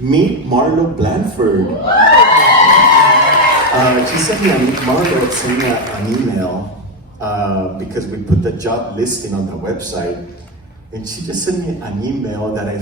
Meet Marlo Blandford. Marlo sent me an email because we put the job listing on the website, and she just sent me an email that I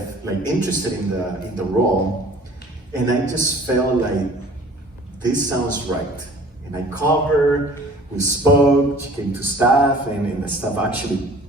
interested in the role, and I just felt like this sounds right. And I called her, we spoke, she came to staff, and the staff actually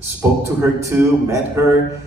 spoke to her too, met her,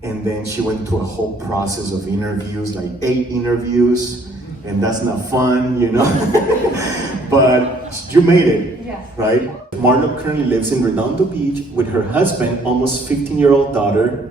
and then she went through a whole process of interviews, like 8 interviews, and that's not fun, you know? But you made it, yes. Right? Marlo currently lives in Redondo Beach with her husband, almost 15-year-old daughter,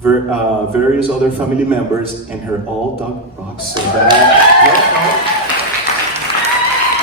various other family members, and her old dog, Rox. So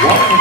welcome.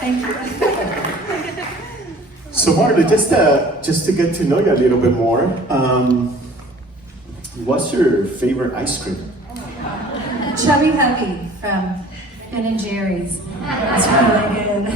Thank you. So Marlo, just to get to know you a little bit more, what's your favorite ice cream? Chubby Hubby from Ben & Jerry's. That's really good.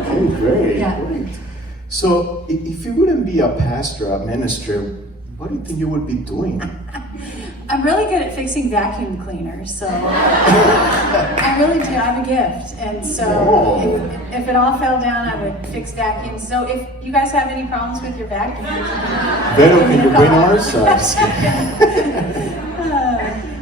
Okay, great. Yeah. Great. So if you wouldn't be a pastor, a minister, what do you think you would be doing? I'm really good at fixing vacuum cleaners, so I really do. I have a gift, and so if it all fell down, I would fix vacuums. So if you guys have any problems with your vacuum, Vero, can you bring ours?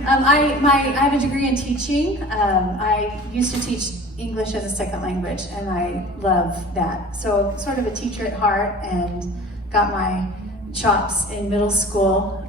I have a degree in teaching. I used to teach English as a second language, and I love that. So sort of a teacher at heart, and got my chops in middle school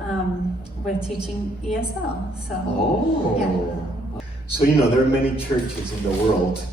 with teaching ESL. So, yeah. So there are many churches in the world.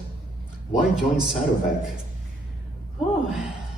Why join Saddleback? Oh,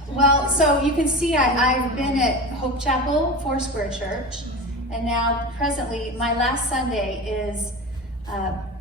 well, so you can see I've been at Hope Chapel, Foursquare Church, and now presently my last Sunday is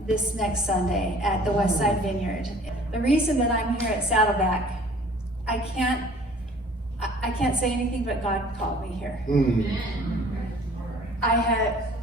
this next Sunday at the West Side Vineyard. The reason that I'm here at Saddleback, I can't say anything, but God called me here. I had,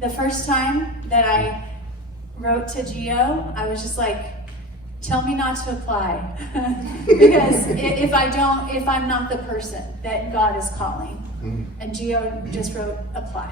the first time that I wrote to Gio, I was just like, tell me not to apply. Because if I'm not the person that God is calling. And Gio just wrote, apply.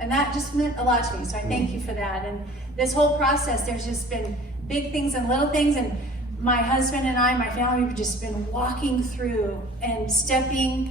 And that just meant a lot to me, so I thank you for that. And this whole process, there's just been big things and little things, and my husband and I, my family, have just been walking through and stepping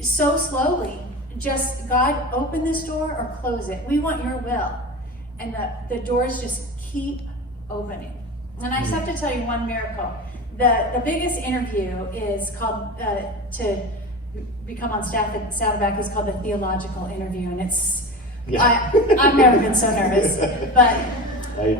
so slowly. Just, God, open this door or close it. We want your will. And the doors just keep opening. And I just have to tell you one miracle. The biggest interview is called, to become on staff at Saddleback, is called the theological interview. And it's, I've never been so nervous. But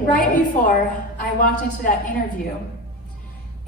right before I walked into that interview,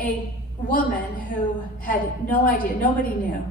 a woman who had no idea, nobody knew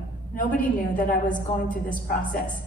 that I was going through this process.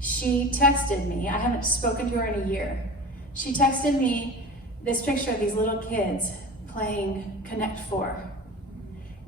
She texted me, I haven't spoken to her in a year. She texted me this picture of these little kids playing Connect 4.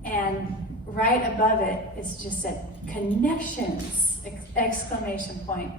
And right above it, it's just said, connections, exclamation point.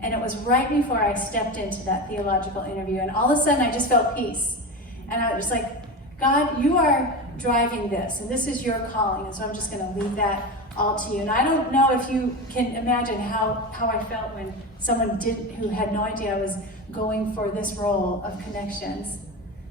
And it was right before I stepped into that theological interview. And all of a sudden I just felt peace. And I was like, God, you are driving this, and this is your calling, and so I'm just going to leave that all to you. And I don't know if you can imagine how I felt when someone who had no idea I was going for this role of connections,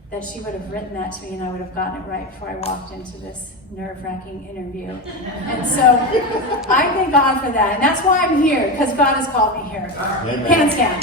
that she would have written that to me and I would have gotten it right before I walked into this nerve-wracking interview. And so I thank God for that, and that's why I'm here, because God has called me here. Amen. Hands down.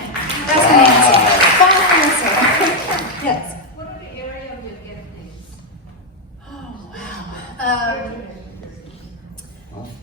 That's my answer. Final answer. Yes.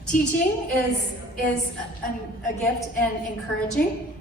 Teaching is a gift, and encouraging.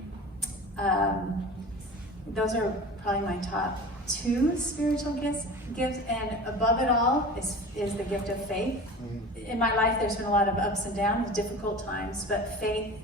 Those are probably my top 2 spiritual gifts, and above it all is the gift of faith. In my life, there's been a lot of ups and downs, difficult times, but faith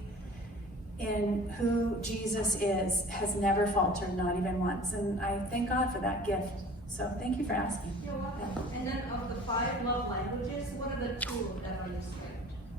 in who Jesus is has never faltered, not even once, and I thank God for that gift. So thank you for asking. You're welcome. Yeah. And then of the 5 love languages, what are the 2 that are your strength?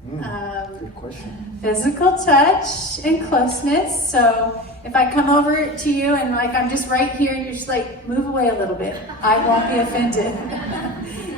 Good question. Physical touch and closeness. So if I come over to you and like I'm just right here and you're just like move away a little bit, I won't be offended.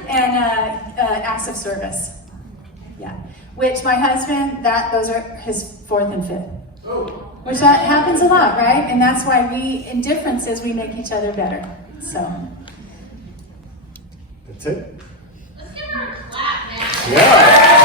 And acts of service. Yeah. Which my husband, those are his fourth and fifth. Which that happens a lot, right? And that's why in differences we make each other better. So That's it. Let's give her a clap, man. Yeah.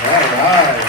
All right.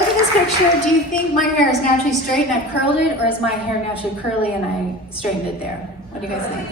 look at this picture. Do you think my hair is naturally straight and I've curled it, or is my hair naturally curly and I straightened it there? What do you guys think?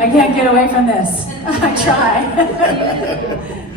I can't get away from this. I try.